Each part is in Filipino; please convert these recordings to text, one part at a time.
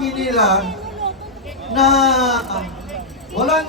sinasabi nila na walang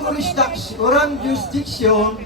jurisdiction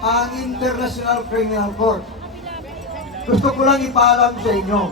ang International Criminal Court. Gusto ko lang ipaalam sa inyo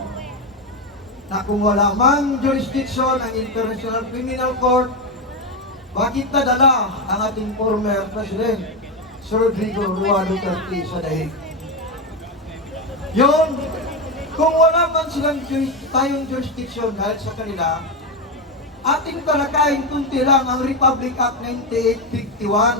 na kung wala mang jurisdiction ang International Criminal Court, bakit nadala ang ating former President, Sir Rodrigo Roa Duterte sa dahig? Yun, kung wala man silang tayong jurisdiction dahil sa kanila, ating talakayin kunti lang ang Republic Act 9851.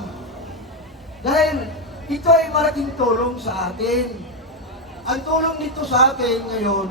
Dahil ito ay malaking tulong sa atin. Ang tulong nito sa atin ngayon,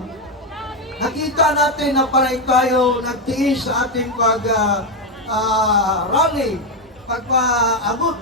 nakita natin na palay tayo nagtiis sa ating rally, pagpaabot,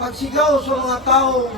pagsigaw sa mga taong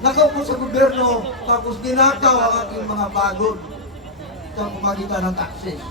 nakaupo sa gobyerno, tapos dinakaw ang ating mga pagod sa pamagitan ng taxes.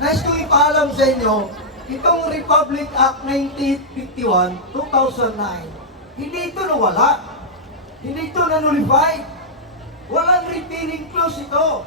Nais kong ipaalam sa inyo, itong Republic Act 1951, 2009, hindi ito nawala. Hindi ito na-nullified. Walang repealing clause ito.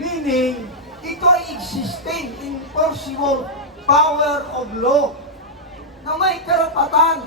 Meaning, ito ay existing, enforceable power of law na may karapatan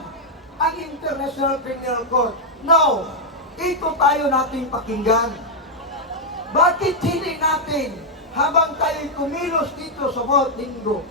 ang International Criminal Court. Now, ito tayo nating pakinggan. Bakit hindi natin, habang tayo'y kumilos dito sa bawat linggo,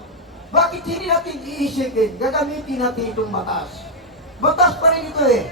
bakit hindi natin iisipin, gagamitin natin itong batas? Batas pa rin ito eh.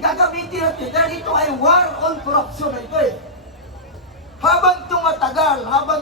Gagamitin natin, dahil ito ay war on corruption na ito eh. Habang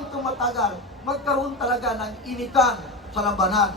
tumatagal, magkaroon talaga ng initan sa labanan.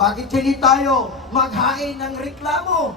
Bakit hindi tayo maghain ng reklamo?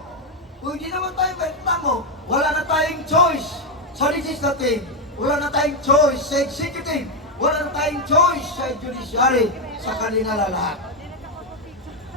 Kung hindi naman tayo reklamo, wala na tayong choice sa legislative, wala na tayong choice sa executive, wala na tayong choice sa judiciary, sa kanila lahat.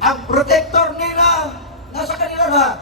Ang protector nila, nasa kanila lahat.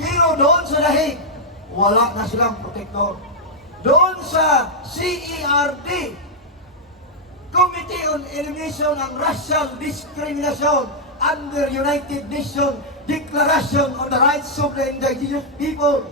Pero doon sa dahig, wala na silang protector. Doon sa CERD, Committee on Elimination ng Racial Discrimination under United Nations Declaration on the Rights of the Indigenous People,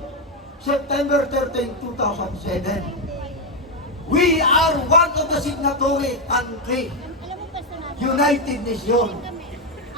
September 13, 2007. We are one of the signatory country, United Nations.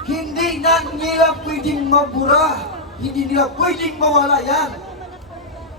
Hindi na nila pwedeng mabura, hindi nila pwedeng mawala yan.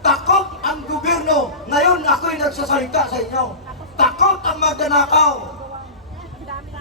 Takot ang gobyerno. Ngayon ako'y nagsasalita sa inyo. Takot ang magnanakaw.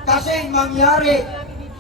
Kasi mangyari,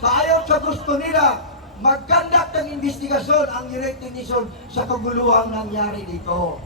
sa ayaw sa gusto nila, magkandak ng investigasyon ang United Nations sa kaguluhang nangyari dito.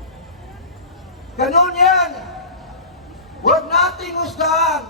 Ganun yan. Huwag nating husgahan.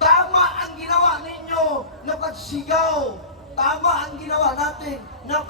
Tama ang ginawa ninyo na pagsigaw. Tama ang ginawa natin na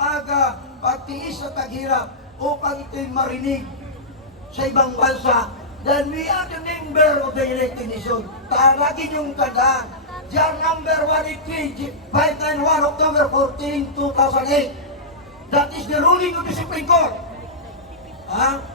pagtiis at taghirap upang ito'y marinig sa ibang bansa. Then we are the member of the United Nations. Lagi niyong tandaan. Diyan number 183-591 October 14, 2008. That is the ruling of the Supreme Court.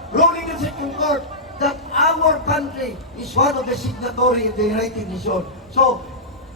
Ruling of the Supreme Court that our country is one of the signatory of the United Nations. So,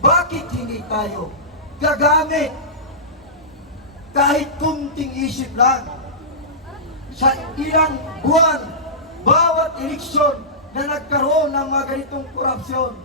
bakit hindi tayo gagamit kahit kunting isip lang sa ilang buwan, bawat eleksyon na nagkaroon ng mga ganitong korupsyon,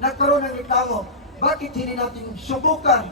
nagkaroon ng reklamo, bakit hindi natin subukan?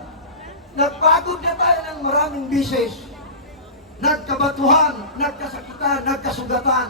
Nagpagod na tayo ng maraming bisis, nagkabatuhan, nagkasakitan, nagkasugatan.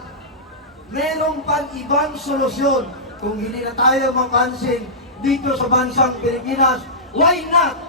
Meron pang ibang solusyon. Kung hindi na tayo mapansin dito sa bansang Pilipinas, why not?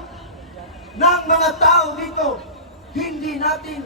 Ng mga tao dito, hindi natin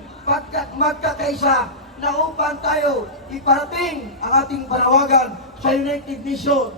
magkakaisa na upang tayo iparating ang ating panawagan sa United Nations.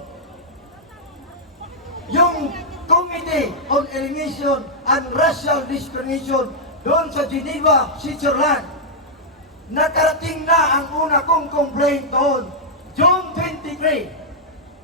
Yung Committee on Elimination and Racial Discrimination doon sa Geneva, Switzerland, nakarating na ang una kong complaint doon, June 23.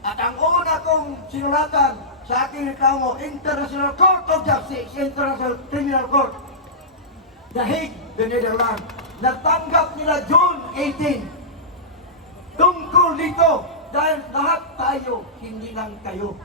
At ang una kong sinulatan sa aking reklamo, International Court of Justice, International Criminal Court, The Hague, the Netherlands. Natanggap nila June 18. Tungkol dito, dahil lahat tayo, hindi lang kayo.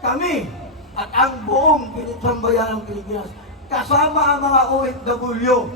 Kami at ang buong sambayan ng Pilipinas, kasama ang mga OFW,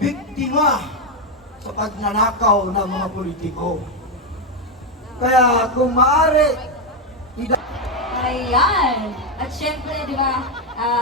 biktima sa pagnanakaw ng mga politiko. Kaya kung maaari, Ayan. At syempre, di ba,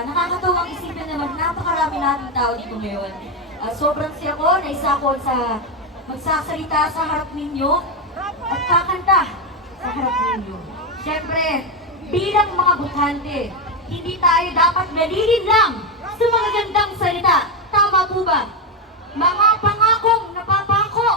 nakakatuwang isipin naman, napakarami nating tao dito ngayon. Sobrang siya ko na isa ko sa magsasalita sa harap ninyo at kakanta sa harap ninyo. Syempre, bilang mga bukante, hindi tayo dapat nalilin lang sa mga gandang salita. Tama po ba? Mga pangakong napapako.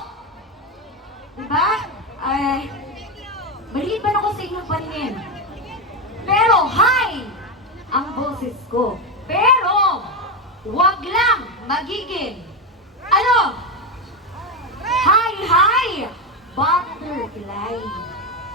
Diba? Maliit ba ako sa inyong paningin? Pero high ang boses ko. Pero wag lang magiging ano? High butterfly.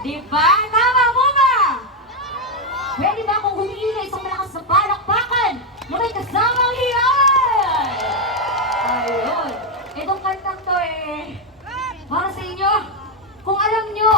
Diba? Tama mo ba? Pwede ba akong humingi na isang malakas na palakpakan na may kasamang hiyay? Ayun. Itong kantang to para sa inyo. Kung alam nyo,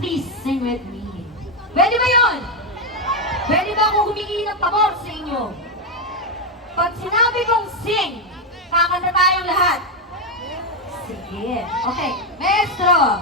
please sing with me. Pwede ba yun? Pwede ba akong humingi ng pabor sa inyo? Pag sinabi kong sing, kakanta tayong lahat. Sige. Okay. Maestro.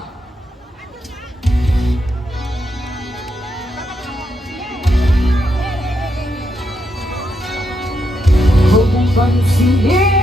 Huwag mong pansinin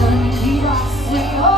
na hindi na sa'yo.